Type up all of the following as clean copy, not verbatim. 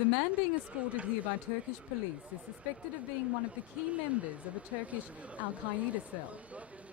The man being escorted here by Turkish police is suspected of being one of the key members of a Turkish al-Qaida cell.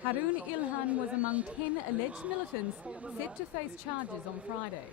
Harun Ilhan was among 10 alleged militants set to face charges on Friday.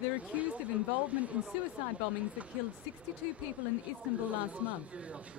They're accused of involvement in suicide bombings that killed 62 people in Istanbul last month.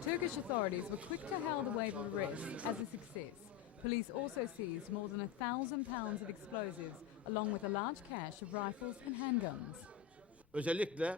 Turkish authorities were quick to hail the wave of arrests as a success. Police also seized more than £1,000 of explosives, along with a large cache of rifles and handguns. Özellikle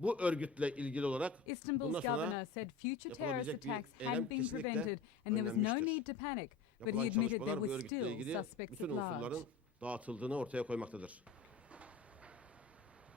bu örgütle ilgili olarak Istanbul's governor said future terrorist attacks had been prevented and there was no need to panic, but he admitted there were still suspects at large. Dağıtıldığını ortaya koymaktadır.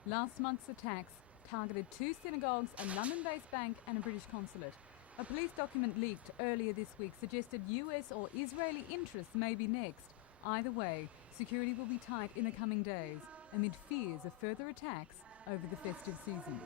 Last month's attacks targeted 2 synagogues, a London-based bank and a British consulate. A police document leaked earlier this week suggested US or Israeli interests may be next. Either way, security will be tight in the coming days amid fears of further attacks over the festive season.